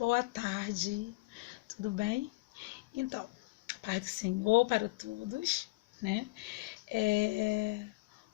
Boa tarde, tudo bem? Então, paz do Senhor para todos, né?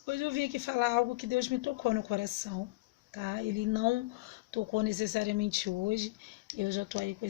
Hoje eu vim aqui falar algo que Deus me tocou no coração, tá? Ele não tocou necessariamente hoje, eu já tô aí com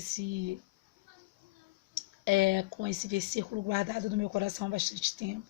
esse versículo guardado no meu coração há bastante tempo.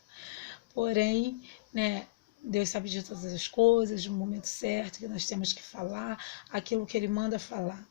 Porém, né, Deus sabe de todas as coisas, no momento certo que nós temos que falar, aquilo que Ele manda falar.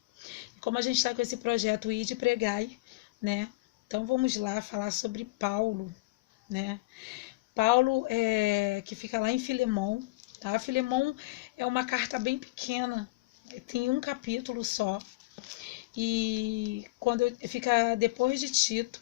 E como a gente está com esse projeto Ide e Pregai, né? Então vamos lá falar sobre Paulo, né? Paulo, que fica lá em Filemão, tá? Filemão é uma carta bem pequena, tem um capítulo só, e fica depois de Tito,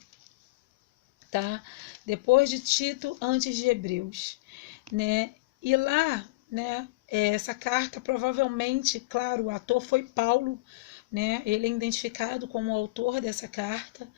tá? Depois de Tito, antes de Hebreus, né? E lá, né? Essa carta provavelmente, claro, o ator foi Paulo, né? Ele é identificado como o autor dessa carta,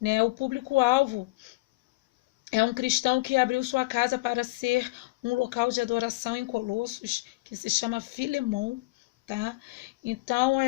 né? O público-alvo é um cristão que abriu sua casa para ser um local de adoração em Colossos, que se chama Filemon, tá? Então,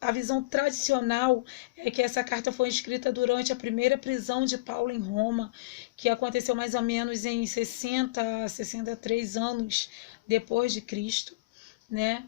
a visão tradicional é que essa carta foi escrita durante a primeira prisão de Paulo em Roma, que aconteceu mais ou menos em 60 a 63 anos depois de Cristo, né?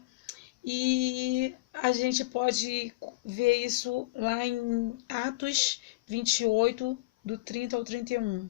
E a gente pode ver isso lá em Atos 28, do 30 ao 31.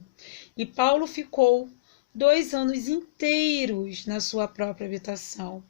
E Paulo ficou 2 anos inteiros na sua própria habitação,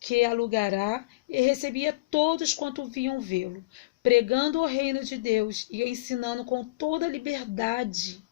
que alugará, e recebia todos quanto vinham vê-lo, pregando o reino de Deus e ensinando com toda liberdade.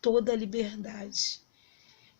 Toda liberdade.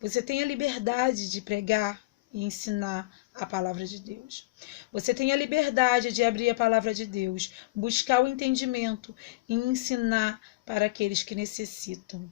Você tem a liberdade de pregar e ensinar a palavra de Deus. Você tem a liberdade de abrir a palavra de Deus, buscar o entendimento e ensinar para aqueles que necessitam,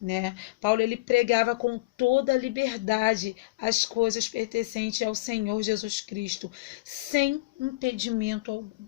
né? Paulo, ele pregava com toda a liberdade as coisas pertencentes ao Senhor Jesus Cristo, sem impedimento algum.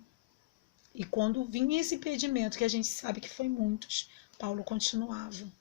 E quando vinha esse impedimento, que a gente sabe que foi muitos, Paulo continuava.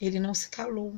Ele não se calou,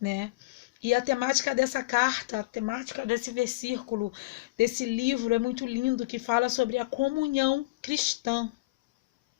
né? E a temática dessa carta, a temática desse versículo, desse livro é muito lindo, que fala sobre a comunhão cristã,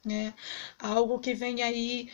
né? Algo que vem aí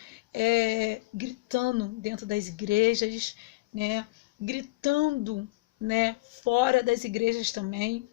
gritando dentro das igrejas, né? Gritando, né? Fora das igrejas também,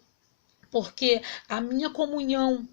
porque a minha comunhão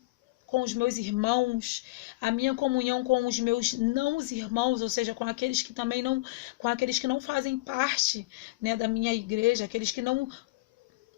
com os meus irmãos, a minha comunhão com os meus não irmãos, ou seja, com aqueles que também não, com aqueles que não fazem parte, né, da minha igreja, aqueles que não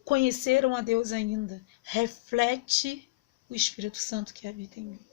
conheceram a Deus ainda, reflete o Espírito Santo que habita em mim.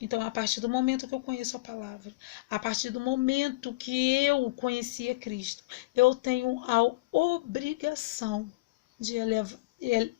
Então, a partir do momento que eu conheço a palavra, a partir do momento que eu conheci a Cristo, eu tenho a obrigação de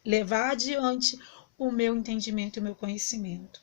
levar adiante o meu entendimento e o meu conhecimento.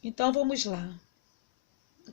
Então vamos lá.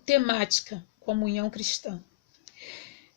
Temática: comunhão cristã.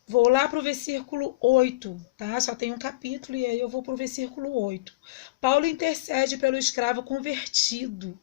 Vou lá para o versículo 8, tá? Só tem um capítulo e aí eu vou para o versículo 8. Paulo intercede pelo escravo convertido,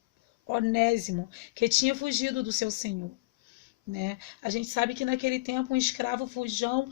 Onésimo, que tinha fugido do seu senhor. Né? A gente sabe que naquele tempo um escravo fujão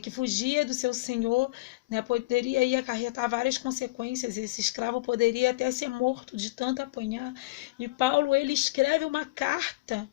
que fugia do seu senhor, né, poderia aí acarretar várias consequências. Esse escravo poderia até ser morto de tanto apanhar. E Paulo, ele escreve uma carta,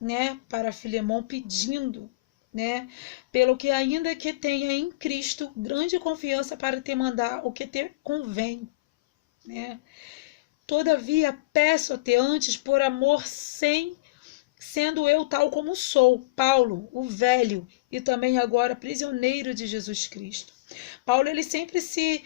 né, para Filemão pedindo, né, pelo que ainda que tenha em Cristo grande confiança para te mandar o que te convém, né? Todavia peço-te antes por amor sendo eu tal como sou, Paulo, o velho, e também agora prisioneiro de Jesus Cristo. Paulo, ele sempre se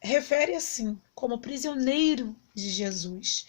refere assim, como prisioneiro de Jesus,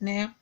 né?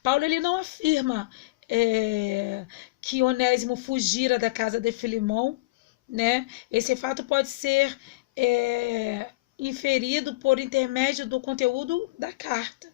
Paulo, ele não afirma que Onésimo fugira da casa de Filemão, né? Esse fato pode ser inferido por intermédio do conteúdo da carta,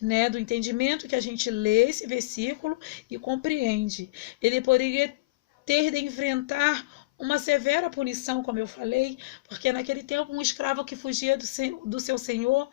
né, do entendimento que a gente lê esse versículo e compreende. Ele poderia ter de enfrentar uma severa punição, como eu falei, porque naquele tempo um escravo que fugia do seu senhor,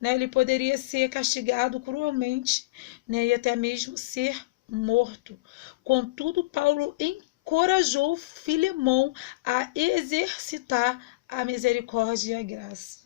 né, ele poderia ser castigado cruelmente, né, e até mesmo ser morto. Contudo, Paulo encorajou Filemão a exercitar a misericórdia e a graça.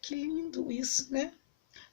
Que lindo isso, né?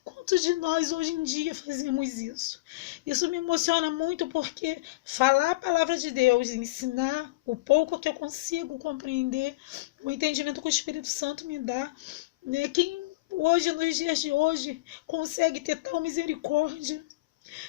Quantos de nós hoje em dia fazemos isso? Isso me emociona muito porque falar a palavra de Deus, ensinar o pouco que eu consigo compreender, o entendimento que o Espírito Santo me dá, né? Quem hoje, nos dias de hoje, consegue ter tal misericórdia?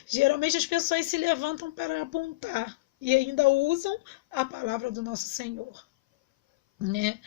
Geralmente as pessoas se levantam para apontar e ainda usam a palavra do nosso Senhor, né?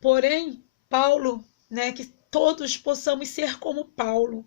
Porém, Paulo, né, que todos possamos ser como Paulo,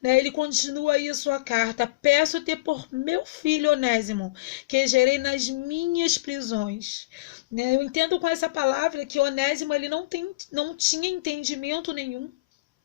né? Ele continua aí a sua carta: peço-te por meu filho Onésimo, que gerei nas minhas prisões. Né? Eu entendo com essa palavra que Onésimo ele não tinha entendimento nenhum.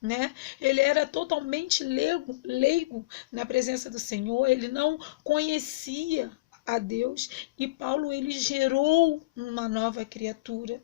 Né? Ele era totalmente leigo na presença do Senhor, ele não conhecia a Deus, e Paulo ele gerou uma nova criatura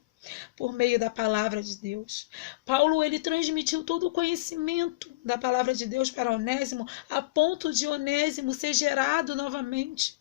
por meio da palavra de Deus. Paulo ele transmitiu todo o conhecimento da palavra de Deus para Onésimo, a ponto de Onésimo ser gerado novamente,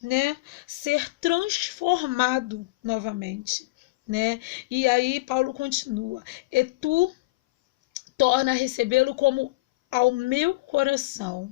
né? Ser transformado novamente, né? E aí Paulo continua: e tu torna a recebê-lo como ao meu coração.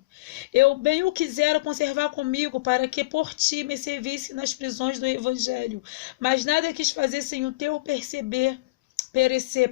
Eu bem o quisera conservar comigo, para que por ti me servisse nas prisões do evangelho, mas nada quis fazer sem o teu perecer,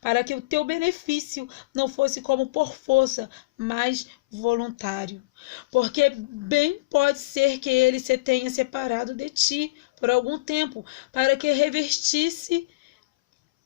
para que o teu benefício não fosse como por força, mas voluntário. Porque bem pode ser que ele se tenha separado de ti por algum tempo, para que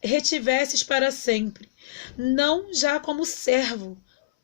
retivesses para sempre, não já como servo,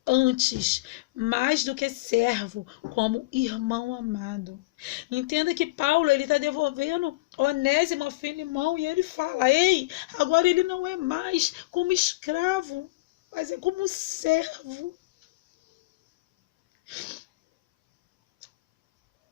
antes, mais do que servo, como irmão amado. Entenda que Paulo ele está devolvendo Onésimo a Filemão e ele fala: ei, agora ele não é mais como escravo, mas é como servo.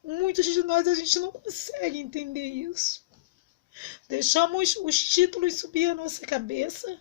Muitos de nós a gente não consegue entender isso. Deixamos os títulos subir a nossa cabeça,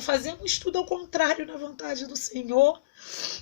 fazemos tudo ao contrário da vontade do Senhor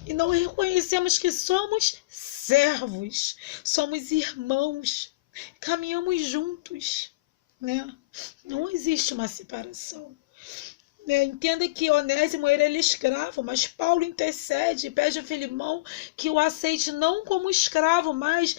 e não reconhecemos que somos servos, somos irmãos, caminhamos juntos, né? Não existe uma separação. Entenda que Onésimo era escravo, mas Paulo intercede e pede a Filemão que o aceite não como escravo, mas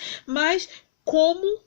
como,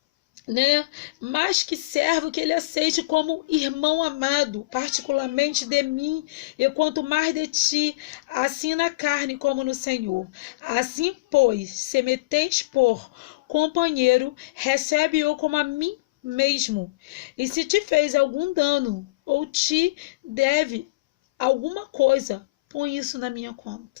né, mais que servo, que ele aceite como irmão amado, particularmente de mim, e quanto mais de ti, assim na carne como no Senhor. Assim, pois, se me tens por companheiro, recebe-o como a mim mesmo. E se te fez algum dano, ou te deve alguma coisa, põe isso na minha conta.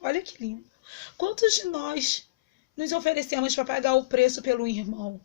Olha que lindo. Quantos de nós nos oferecemos para pagar o preço pelo irmão?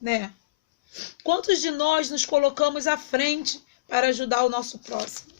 Né? Quantos de nós nos colocamos à frente para ajudar o nosso próximo?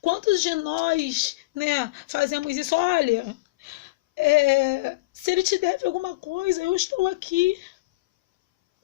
Quantos de nós, né, fazemos isso? Olha, se ele te deve alguma coisa, eu estou aqui,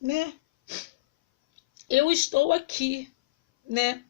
né? Eu estou aqui, né?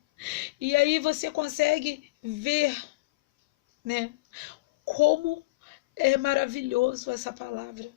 E aí você consegue ver, né, como é maravilhoso essa palavra.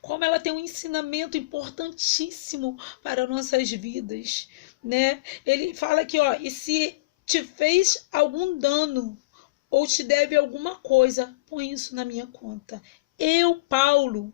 Como ela tem um ensinamento importantíssimo para nossas vidas, né? Ele fala aqui, ó, e se te fez algum dano ou te deve alguma coisa, põe isso na minha conta. Eu, Paulo,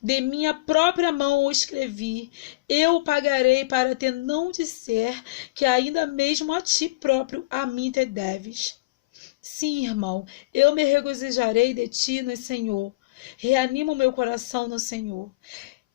de minha própria mão o escrevi, eu pagarei para te não disser que ainda mesmo a ti próprio a mim te deves. Sim, irmão, eu me regozijarei de ti no Senhor. Reanima o meu coração no Senhor.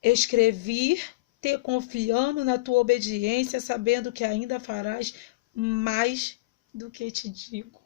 Escrevi-te confiando na tua obediência, sabendo que ainda farás mais do que te digo.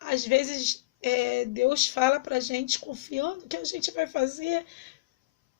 Às vezes Deus fala para a gente confiando que a gente vai fazer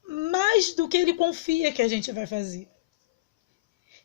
mais do que Ele confia que a gente vai fazer.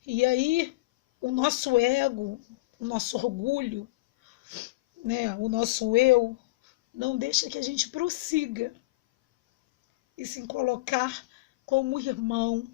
E aí o nosso ego, o nosso orgulho, né, o nosso eu, não deixa que a gente prossiga e se colocar como irmão,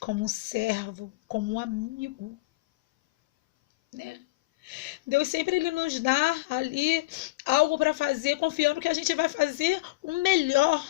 como servo, como amigo, né? Deus sempre ele nos dá ali algo para fazer, confiando que a gente vai fazer o melhor.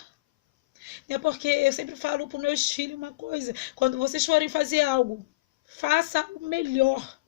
Né? Porque eu sempre falo para os meus filhos uma coisa: quando vocês forem fazer algo, faça o melhor.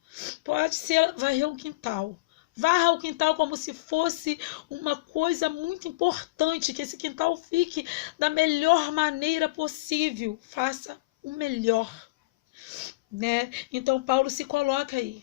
Pode ser varrer o quintal. Varra o quintal como se fosse uma coisa muito importante, que esse quintal fique da melhor maneira possível. Faça o melhor, né? Então Paulo se coloca aí,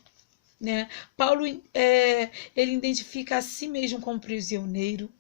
né? Paulo ele identifica a si mesmo como prisioneiro.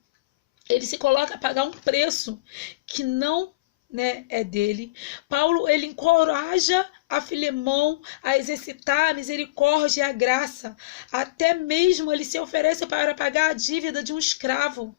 Ele se coloca a pagar um preço que não, né, é dele. Paulo, ele encoraja a Filemão a exercitar a misericórdia e a graça. Até mesmo ele se oferece para pagar a dívida de um escravo,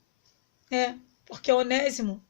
né? Porque Onésimo,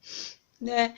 né,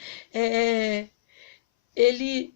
ele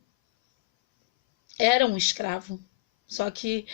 era um escravo. Só que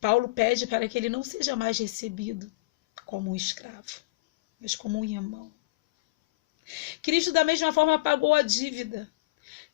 Paulo pede para que ele não seja mais recebido como um escravo, mas como um irmão. Cristo da mesma forma pagou a dívida.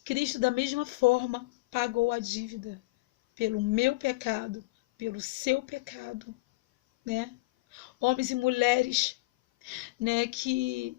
Cristo da mesma forma pagou a dívida pelo meu pecado, pelo seu pecado, né? Homens e mulheres, né, que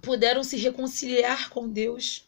puderam se reconciliar com Deus,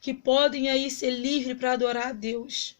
que podem aí ser livres para adorar a Deus.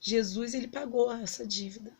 Jesus, ele pagou essa dívida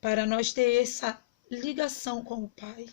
para nós ter essa ligação com o Pai.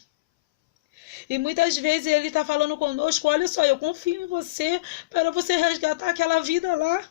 E muitas vezes ele está falando conosco: olha só, eu confio em você para você resgatar aquela vida lá.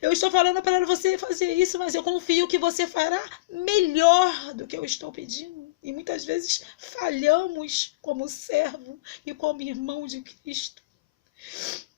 Eu estou falando para você fazer isso, mas eu confio que você fará melhor do que eu estou pedindo. E muitas vezes falhamos como servo e como irmão de Cristo,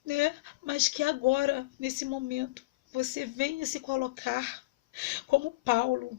né? Mas que agora, nesse momento, você venha se colocar como Paulo,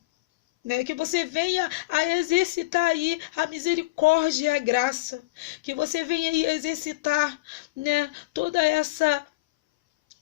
né? Que você venha a exercitar aí a misericórdia e a graça, que você venha aí a exercitar, né, toda essa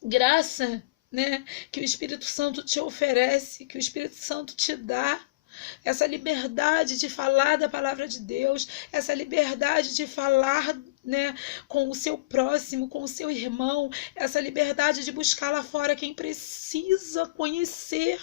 graça, né, que o Espírito Santo te oferece, que o Espírito Santo te dá, essa liberdade de falar da palavra de Deus, essa liberdade de falar, né, com o seu próximo, com o seu irmão, essa liberdade de buscar lá fora quem precisa conhecer.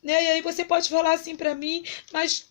Né? E aí você pode falar assim para mim, mas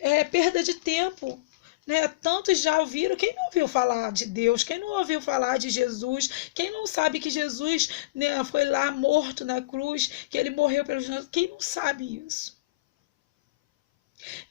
é perda de tempo. Né? Tantos já ouviram, quem não ouviu falar de Deus, quem não ouviu falar de Jesus, quem não sabe que Jesus, né, foi lá morto na cruz, que ele morreu pelos nossos, quem não sabe isso?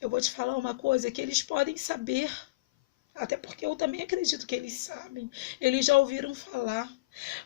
Eu vou te falar uma coisa que eles podem saber, até porque eu também acredito que eles sabem, eles já ouviram falar.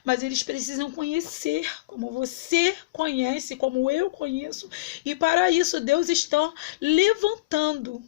Mas eles precisam conhecer como você conhece, como eu conheço. E para isso Deus está levantando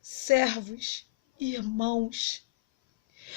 servos, irmãos,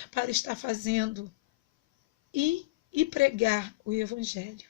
para estar fazendo e pregar o Evangelho.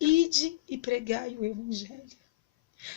Ide e pregai o Evangelho.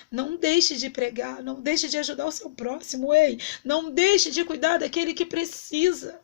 Não deixe de pregar, não deixe de ajudar o seu próximo, ei, não deixe de cuidar daquele que precisa.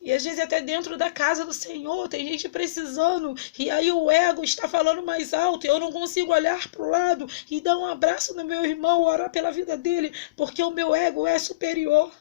E às vezes até dentro da casa do Senhor tem gente precisando, e aí o ego está falando mais alto, e eu não consigo olhar para o lado e dar um abraço no meu irmão, orar pela vida dele, porque o meu ego é superior.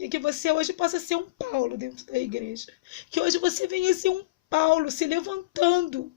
E que você hoje possa ser um Paulo dentro da igreja, que hoje você venha ser um Paulo se levantando,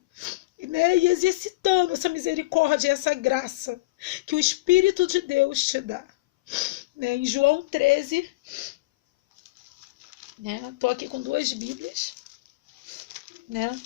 né, e exercitando essa misericórdia, essa graça que o Espírito de Deus te dá. Né, em João 13... Estou aqui com duas Bíblias, né?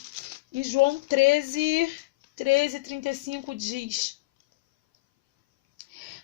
E João 13:35 diz: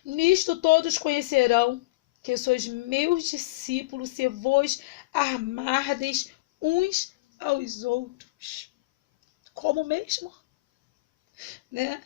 nisto todos conhecerão que sois meus discípulos, se vos amardes uns aos outros. Como mesmo? Né?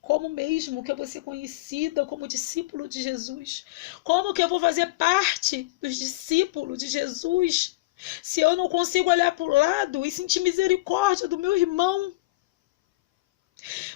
Como mesmo que eu vou ser conhecida como discípulo de Jesus? Como que eu vou fazer parte dos discípulos de Jesus se eu não consigo olhar para o lado e sentir misericórdia do meu irmão?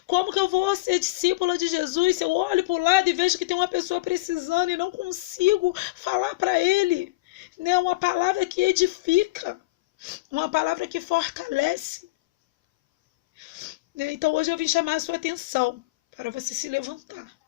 Como que eu vou ser discípula de Jesus se eu olho para o lado e vejo que tem uma pessoa precisando e não consigo falar para ele, né? Uma palavra que edifica, uma palavra que fortalece. Então hoje eu vim chamar a sua atenção para você se levantar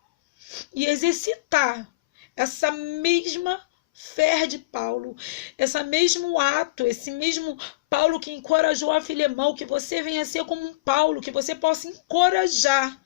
e exercitar essa mesma fé de Paulo, esse mesmo ato, esse mesmo Paulo que encorajou a Filemão, que você venha ser como um Paulo, que você possa encorajar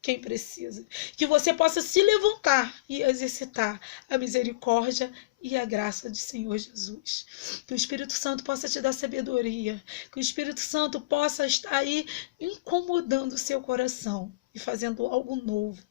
quem precisa, que você possa se levantar e exercitar a misericórdia e a graça de Senhor Jesus. Que o Espírito Santo possa te dar sabedoria, que o Espírito Santo possa estar aí incomodando o seu coração e fazendo algo novo.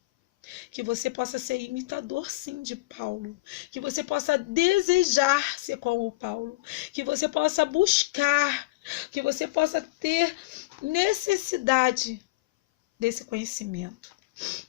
Que você possa ser imitador, sim, de Paulo. Que você possa desejar ser como Paulo. Que você possa buscar. Que você possa ter necessidade desse conhecimento.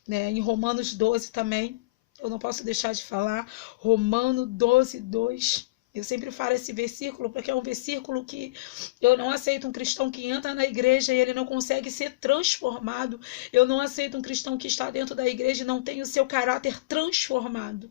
Né? Em Romanos 12 também, eu não posso deixar de falar. Romanos 12, 2. Eu sempre falo esse versículo porque é um versículo que eu não aceito um cristão que entra na igreja e ele não consegue ser transformado. Eu não aceito um cristão que está dentro da igreja e não tem o seu caráter transformado.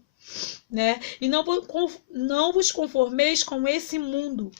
Né? E não vos conformeis com esse mundo,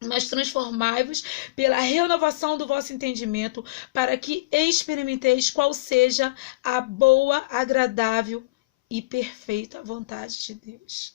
mas transformai-vos pela renovação do vosso entendimento, para que experimenteis qual seja a boa, agradável e perfeita vontade de Deus.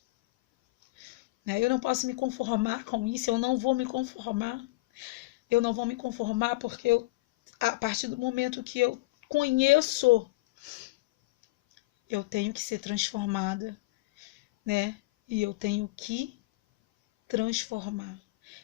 Eu não posso me conformar com isso, eu não vou me conformar. Eu não vou me conformar porque a partir do momento que eu conheço, eu tenho que ser transformada, né? E eu tenho que transformar.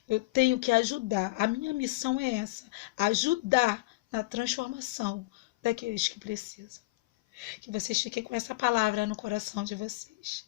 Eu tenho que ajudar. A minha missão é essa: ajudar na transformação daqueles que precisam. Que vocês fiquem com essa palavra no coração de vocês.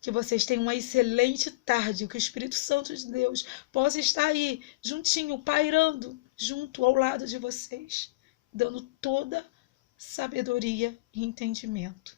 Que vocês tenham uma excelente tarde. Que o Espírito Santo de Deus possa estar aí, juntinho, pairando, junto ao lado de vocês, dando toda sabedoria e entendimento.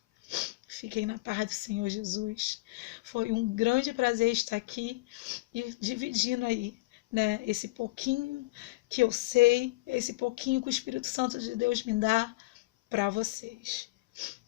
Fiquem na paz do Senhor Jesus. Foi um grande prazer estar aqui e dividindo aí, né, esse pouquinho que eu sei, esse pouquinho que o Espírito Santo de Deus me dá para vocês.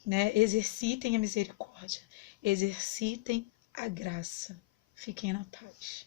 Né? Exercitem a misericórdia, exercitem a graça. Fiquem na paz.